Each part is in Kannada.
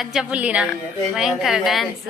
ಅಜ್ಜ ಪುಲ್ಲಿನ ಭಯಂಕರ dance.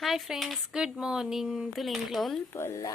Hi friends, good morning. ತುಲೆ ಇಂಕ್ಲು ಒಲ್ಪಲ್ಲ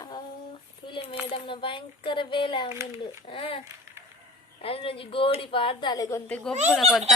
ತುಲೆ ಮೇಡಮ್ನ ಭಯಂಕರ ಬೇಲೆ ಅವನಲ್ಲು ಅಲ್ಲೊಂಜಿ ಗೋಡಿ ಪಾಡ್ದಾಲೆ ಗೊಂತೆ ಗೊಬ್ಬುನ ಕೊಂತ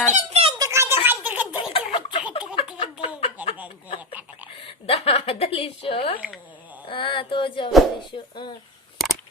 ದಾದಲಿಶು ತೋಜವಲಿಶು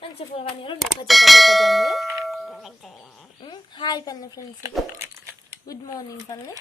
ಅಂಚ ಪೂರ ಕಣ್ಣೀರು ಕಜ ಕಜ ಕಜ ಅಂದ್ರೆ ಹಾಯ್ ಪನ್ನೆ ಫ್ರೆಂಡ್ಸ್, ಗುಡ್ ಮಾರ್ನಿಂಗ್ ಪನ್ನೆ.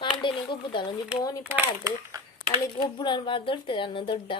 ಕಾಂಡೇನೆ ಗೊಬ್ಬುದಲ್ಲ ಒಂಜಿ ಗೋಣಿ ಪಾಡ್ದು ಅಲ್ಲಿ ಗೊಬ್ಬುಡನ್ನು ಪಾಡ್ದು ದೊಡ್ತದೆ ಅನ್ನ ದೊಡ್ಡ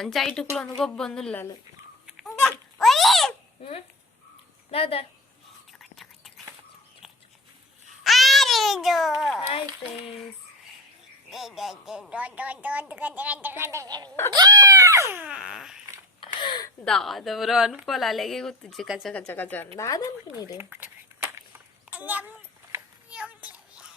ಅಂಚ ಐಟುಗಳು ಒಂದು ಗೊಬ್ಬೊಂದಿಲ್ಲ ಅಲ್ಲಿ. ದಾದಾ ಹಾಯ್ ಫ್ರೆಂಡ್ಸ್. ದಾದವರು ಅನುಪಲ ಅಲೆಗೆ ಗೊತ್ತು ಕಚ ಕಚ ಕಚ ದಾದ ನೀರು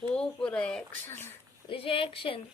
ಸೂಪರ್ ಆಕ್ಷನ್ ರಿಜೆಕ್ಷನ್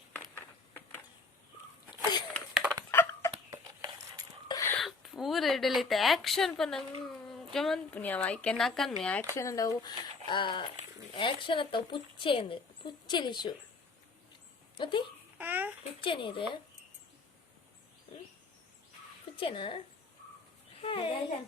पूरे डलेते एक्शन पण जमन पुनिया वाई के नाकन में एक्शन अंदो एक्शन तो पुच्चे अंदे पुच्चे लिशु ओती पुच्चे नीरे पुच्चे ना हाय हाय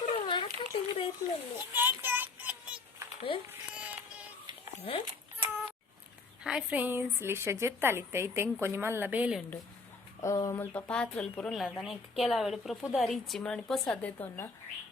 पूरा माथा पूरा इतलल्ले हाय फ्रेंड्स लिशा जेत्तालिते इतें कोनी मल्ला बेलेंडु मुಲ್ಪ ಪಾತ್ರೆಲ್ ಪೂರ ಉಳ್ಳಾರ್ದಾನೆ ಕೆಲವೆಡೆ ಪೂರ ಪುದಾರ್ ಇಜ್ಜಿ ಮಾಡಿ ಪೊಸದ್ದೇತೊನ್ನ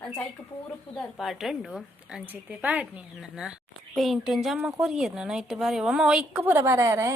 ಅಂಚ ಐಕ್ ಪೂರ ಪುದಾರ್ ಪಾಟ್ರೆಂಡು ಅಂಚೈತೆ ಪಾಡ್ನಿ ಅನ್ನನ ಪೇಂಟ್ ಜಮ್ಮ ಕೊರಿಯರ್ ನೈಟ್ ಬಾರಿ ಅಮ್ಮ ಇಕ್ಕ ಪೂರ ಬಾರ್ಯಾರೆ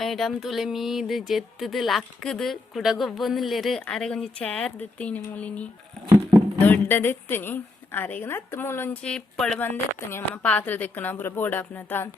ಮೇಡಮ್ ತುಲೆ ಮೀದು ಜೆತ್ತದು ಲಕ್ಕದು ಕುಡ ಗೊಬ್ಬೊಂದುಲ್ಲೇರು ಅರೆಗೆ ಒಂಜಿ ಚೇರ್ ದೆತ್ತೀನಿ ಮೂಲಿನಿ ದೊಡ್ಡದೆತ್ತನಿ ಅರೆಗೆ ನತ್ತು ಮೂಲೊಂಜಿ ಇಪ್ಪಡು ಬಂದೆತ್ತನಿ ಅಮ್ಮ ಪಾತ್ರೆ ತೆಕ್ಕನ ಪೂರ ಬೋಡಾಪ್ನ ತಾನ್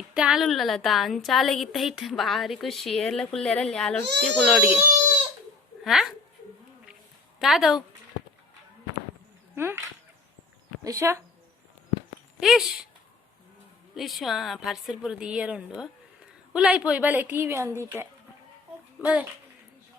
ಇತ್ತ ಹಾಲುಲ್ಲಲ್ಲ ತಾ ಅಂಚಾಲೆಗಿತ್ತ ಇಟ್ಟು ಭಾರಿ ಖುಷಿ ಎಲ್ಲ ಕುಲ್ಲೆರಲ್ಲಿ ಹಾಲೊಟ್ಟಿ ಕುಲ್ಲೋಡಿಗೆ ಹಾ ತಾದವು ಲಿಶಾ ಇಶ್ ಲಿಶಾ ಪಾರ್ಸಲ್ ಪೂರ ದಿಯರುಂಡು ಉಲಾಯ್ಪೋಯ್ ಬಲೆ ಟಿವಿ ಅಂದಿಟ್ಟೆ ಬಲೆ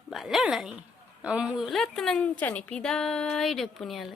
ಬಲ್ಲೆ ಉಳ್ಳಾಯಿ ಉಲತ್ತು ನಂಚನಿ ಪಿದಾಯಿಡೆಪ್ಪುನಿ ಅಲ್ಲ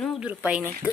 ₹100 నెక్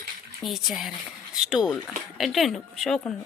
ఈ చైర్ స్టూల్ ఎట్టండు షోకుండు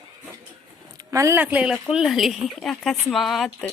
మళ్ళా క్లేల కుల్లలి అకస్మాత్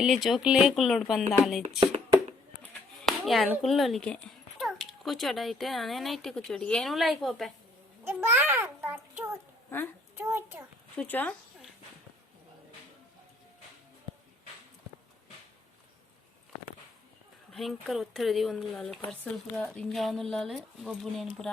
ఎల్లి జోక్లే కుల్లోడు పందాలిచ్చి యాను కుల్లోలికే కూర్చోడైతే నేనైతే కూర్చోడు ఏను లైపోపే కూర్చో ಭಯಂಕರ ಒತ್ತಡದಿ ಒಂದುಲ್ಲಾಲು ಪಾರ್ಸಲ್ ಪುರ ರಿಂಜ ಒಂದುಲ್ಲಾಲು ಗೊಬ್ಬು ನೇನು ಪುರ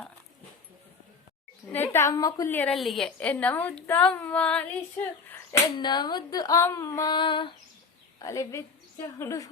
ನೆಟ್ಟ ಅಮ್ಮ ಕುಲ್ಲಿಯರಲ್ಲಿಗೆ ಎನ್ನ ಮುದ್ದು ಅಮ್ಮ ಲಿಶು ಎನ್ನ ಮುದ್ದು ಅಮ್ಮ ಅಲೆ ಬೆಚ್ಚ ಹುಡುಗ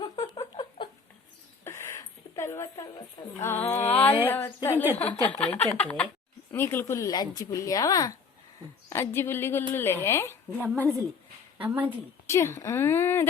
నీకులు కుల్లు అజ్జి పుల్లి అవా అజ్జి పుల్లి కుల్లులే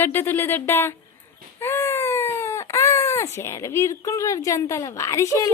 దొడ్డ తుల్లి దొడ్డ ശേല വിരിക്കുള്ള ജന്തല വാരിശേല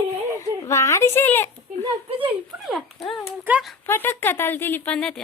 പട്ടക്ക തല തിളിപ്പന്നത്തെ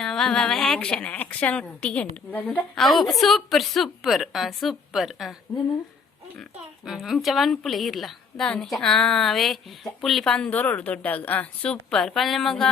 ആക്ഷൻ ആക്ഷൻ ഒട്ടിക്കുണ്ട് ಸೂಪರ್ ಸೂಪರ್ ಸೂಪರ್ ಇಂಚ ಒನ್ ಪುಳಿ ಇರ್ಲ ದಾನೆ ಅವೇ ಪುಲ್ಲಿ ಪಂದೋರೋಡು ದೊಡ್ಡಾಗ ಸೂಪರ್ ಪಲ್ಲೆ ಮಗ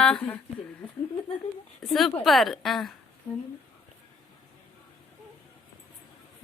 ಸೂಪರ್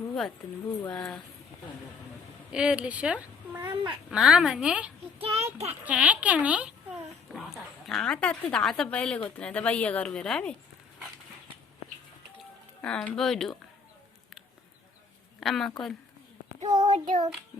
ಬೂವ ಆತನು ಬೂವ ಏರ್ಲಿಶ ಮಾಮನೆ ಕೇಕನೆ ಆತ ಆತ ಬಯಲೆ ಗೊತ್ತಿನ ಅದ ಬಯ್ಯಗಾರು ಬೇರೆ ಅವೇ ಬೋಡು ಅಮ್ಮ ಕೊಲ್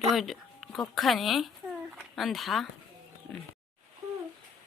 ದೊಡ್ಡ ಕೊಕ್ಕನೆ ಅಂದ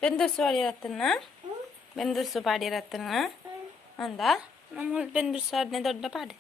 ಬೆಂದರ್ಸು ಆಡಿರತ್ತನ್ನ ಬೆಂದರ್ಸು ಪಾಡಿರತ್ತನ್ನ ಅಂದ ನಮ್ಮ ಬೆಂದರ್ಸು ಆಡ್ನೆ ದೊಡ್ಡ ಪಾಡೆ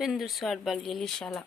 ಬೆಂದರ್ಸು ಆಡ್ಬಾರ್ಗೆ ಲಿಶಾಲ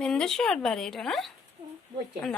ಬೆಂದರ್ಸು ಆಡ್ಬಾರ ಅಂದ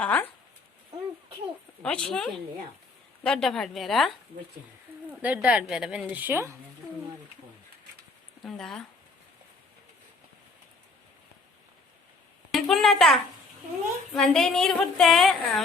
ದೊಡ್ಡ ಪಾಡ್ಬೇರ ದೊಡ್ಡ ಆಡ್ಬೇರ ಬೆಂದರ್ಸು ಅಂದ ಪುಣ್ಣಾತ ಒಂದೇ ನೀರು ಬಿಡ್ತೆ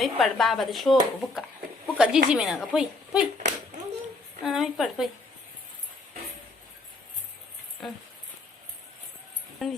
ಇಪ್ಪಡು ಬಾಬದ ಶೋಕು ಬುಕ್ಕ ಬುಕ್ಕ ಜಿಜಿ ಮೀನಾಗ ಪೊಯ್ ಪೊಯ್ ಇಪ್ಪಡು ಪೊಯ್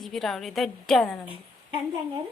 ಜಿಬಿ ರಾವಳಿ ದಡ್ಡ ನಂದು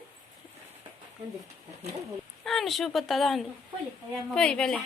ನಾನು ಶೂ ಪತ್ತದ ಪೊಯ್ ಬೆಲೆ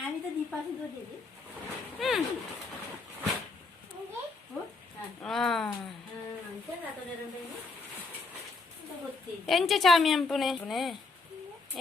ಎಂಚ ಚಾಮಿ ಅಂಪುನೆ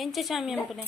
ಎಂಚ ಚಾಮಿ ಅಂಪುನೆ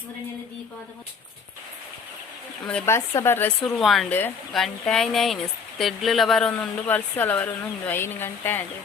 ಮತ್ತೆ ಬಸ್ ಬರ್ರೆ ಸುರುವಾಂಡು ಗಂಟೆ ಐನು ತೆಡ್ಲ ಬರೋನುಂಡು ಬಸ್ಸಲ್ಲ ಬರೋನುಂಡು 5 ಗಂಟೆ ಆಂಡು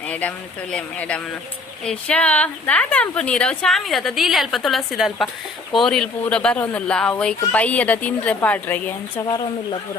ಮೇಡಮ್ನು ತೊಲೆ ಮೇಡಮ್ನು ಏಷಾ ದಾದ ಅಂಪು ನೀರು ಅವು ಚಾಮಿ ದಾತ ದೀಲಿ ಅಲ್ಪ ತುಳಸಿದಲ್ಪ ಕೋರಿಲ್ ಪೂರ ಬರೋನುಲ್ಲ ಅವೈಕ್ ಬೈಯದ ತಿಂದ್ರೆ ಪಾಡ್ರೆಗೆ ಎಂಚ ಬರೋನುಲ್ಲ ಪೂರ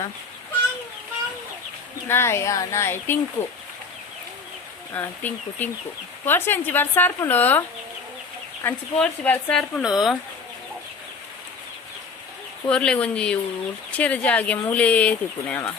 ನಾಯಿ ನಾಯಿ ಟಿಂಕು ಟಿಂಕು ಟಿಂಕು ಪೋರ್ಸಿ ಅಂಚಿ ಬರ್ಸಾರ್ಪುಂಡು ಅಂಚಿ ಪೋರ್ಸಿ ಬರ್ಸಾರ್ಪುಂಡು ಕೋರ್ಲೆ ಒಂಜಿ ಉಚ್ಚೆರ ಜಾಗೆ ಮೂಲೆ ತಿಕ್ಕುನೆ ಅವ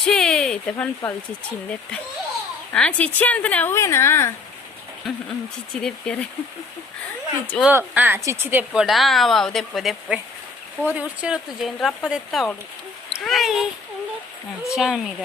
ಶೇ ಇತ್ತೆ ಪಣ್ಪಾಗಿ ಚಿಚ್ಚಿಂದೆಪ್ಪ ಚಿಚ್ಚಿ ಅಂತಾನೆ ಅವೇನಾ ಚಿಚ್ಚಿ ದೆಪ್ಪೆರೆ ಓ ಚಿಚ್ಚಿ ದೆಪ್ಪೋಡ ಅವ ದೆಪ್ಪೆ ದೆಪ್ಪೆ ಕೋರಿ ಉಚ್ಚೆರತ್ತು ಜೇನು ರಪ್ಪ ದೆತ್ತ ಅವಳು ಶಾಮಿದ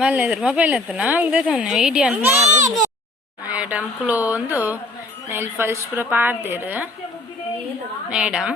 ಮಲ್ಲೆದ್ರ ಮೊಬೈಲ್ ಅಂತ ನಾಲ್ದೆ ತಾನೆ ಐಡಿಯಾ ಅಂತ ಮೇಡಮ್ ಕ್ಲೋಂದು ನೆಲ್ ಫಾಲಿಶ್ ಪೂರ ಪಾಡ್ದೇರು ಮೇಡಮ್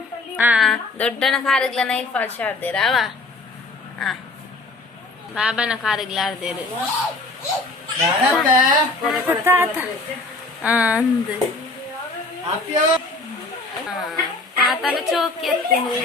ದೊಡ್ಡನ ಕಾರಿಗ್ಲ ನೈಲ್ ಫಾಲಿಶ್ ಆಡ್ದೇರ ಅವ ಬಾಬನ ಕಾರಿಗ್ಲ ಆಡ್ದೇರು ಅಂದು ತಾತನ ಚೋಕಿ ಎತ್ತೇನೆ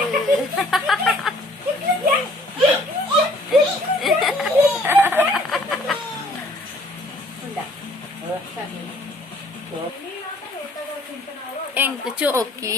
ಎಂಕ್ ಚೋಕಿ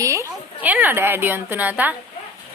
ಎನ್ನ ಡ್ಯಾಡಿ ಅಂತನಾತ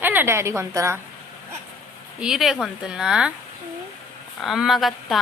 ಎನ್ನ ಡ್ಯಾಡಿ ಕೊಂತನ ಈರೇ ಕೊಂತನ ಅಮ್ಮ ಗತ್ತ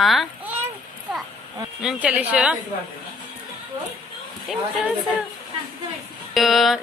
ಚಲಿಶು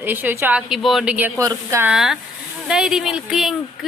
ಯಶು ಚಾಕಿ ಬೋರ್ಡ್ಗೆ ಕೊರ್ಕ ಡೈರಿ ಮಿಲ್ಕ್ ಎಂಕ್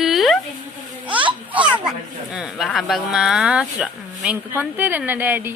ಬಾಬಾಗ ಮಾತ್ರ ಎಂಕ್ ಕೊಂತೇರೆನ್ನ ಡ್ಯಾಡಿ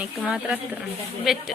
ನಿಕ್ ಮಾತ್ರ ಬೆಟ್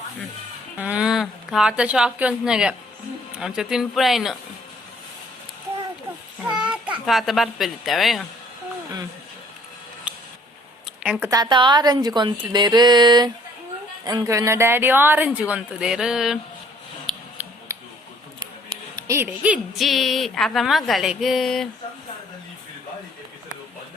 ಖಾತ ಶಾಕಿ ಅಂತನಾಗೆ ಅಂಚ ತಿನ್ಪುಳೇನು ಖಾತ ಬರ್ಪೆರಿತ್ತವೆ ಎಂಕ್ ತಾತ ಆರೆಂಜ್ ಕೊಂತಿದೇರು ಎಂಕ್ ಡ್ಯಾಡಿ ಆರೆಂಜ್ ಕೊಂತಿದೇರು ಇದೆ ಗಿಜ್ಜಿ ಅದ ಮಗಳಿಗೆ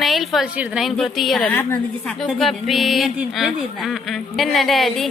ನೈಲ್ ಫಾಲ್ಸ್ ಇಡ್ದ ನೈನ್ ಕಪ್ಪಿ ಎನ್ನ ಡ್ಯಾಡಿ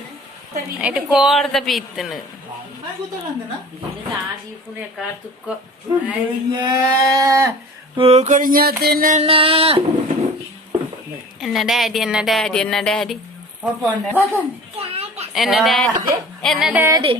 ಐಟು ಕೋರ್ದ ಪೀತ್ತನು ಎನ್ನ ಡ್ಯಾಡಿ ಎನ್ನ ಡ್ಯಾಡಿ ಎನ್ನ ಡ್ಯಾಡಿ ಎನ್ನ ಡ್ಯಾಡಿ ಎನ್ನ ಡ್ಯಾಡಿ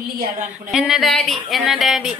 ಎನ್ನ ಡ್ಯಾಡಿ ಎನ್ನ ಡ್ಯಾಡಿ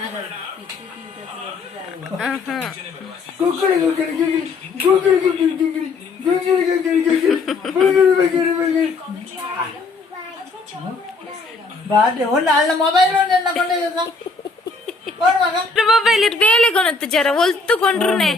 ಮೊಬೈಲ್ ಬೇಲೆ ಕೊನತ್ತು ಜರ ಒಲ್ತುಕೊಂಡ್ರುನೆ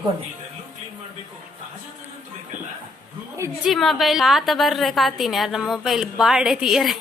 ಇಜ್ಜಿ ಮೊಬೈಲ್ ಆತ ಬರ್ರೆ ಕಾತೀನಿ ಯಾರ ಮೊಬೈಲ್ ಬಾಡೆ ತೀಯರೆ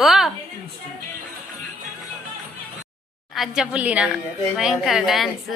ಓ ಅಜ್ಜ ಪುಲ್ಲಿನ ಭಯಂಕರ ಡ್ಯಾನ್ಸ್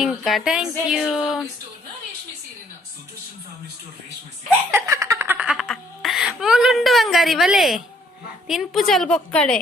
ಇಂಕ ಥ್ಯಾಂಕ್ ಯು ಮೂಲುಂಡು ಬಂಗಾರಿ ಬಲೆ ತಿನ್ಪು ಚಲ್ ಬೊಕ್ಕಡೆ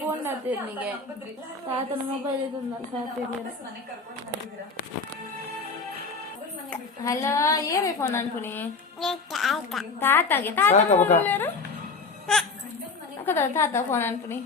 ಫೋನ್ ಮಾಡ್ತೀನಿಗೆ ತಾತನ ಮೊಬೈಲ್ ಹಲೋ ಏನೇ ಫೋನ್ ಅನ್ಪುನಿ ತಾತಾಗೆ ತಾತ ತಾತ ಫೋನ್ ಅನ್ಪುನಿ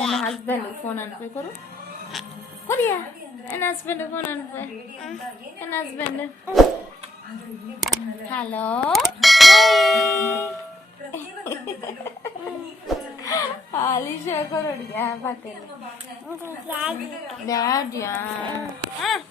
ನನ್ನ ಹಸ್ಬೆಂಡ್ ಫೋನ್ ಅನ್ಪು ಕೊರಿಯಾ ನನ್ನ ಹಸ್ಬೆಂಡ್ ಫೋನ್ ಅನ್ಪು ನನ್ನ ಹಸ್ಬೆಂಡ್ ಹಲೋ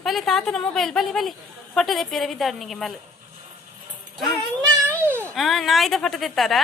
ಬಲಿ ತಾತನ ಮೊಬೈಲ್ ಬಲಿ ಬಲಿ ಫೋಟೋ ತೆಪ್ಪಿರ ವಿದ್ಯಾರ್ಥಿನಿಗೆ ಮಲ್ ನಾಯ್ದ ಫೋಟೋ ತೆತ್ತಾರಾ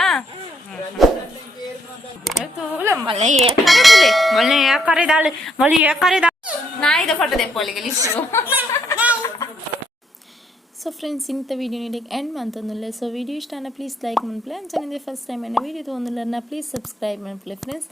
ಸೊ ಫ್ರೆಂಡ್ಸ್ ಇಂಥ ವೀಡಿಯೋ ನೀಡಿಗೆ ಎಂಡ್ ಮಾಡ್ತಂದಿಲ್ಲ. ಸೊ ವಿಡಿಯೋ ಇಷ್ಟ ಪ್ಲೀಸ್ ಲೈಕ್ ಮಾಡ್ಪ್ಲೆ ಅಂಚನೆ ಫಸ್ಟ್ ಟೈಮ್ ವಿಡಿಯೋ ತೊಗೊಂಡಿಲ್ಲ ಪ್ಲೀಸ್ ಸಬ್ಸ್ಕ್ರೈಬ್ ಮಾಡ್ಪ್ಲೆ friends.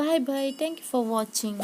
Bye bye, thank you for watching.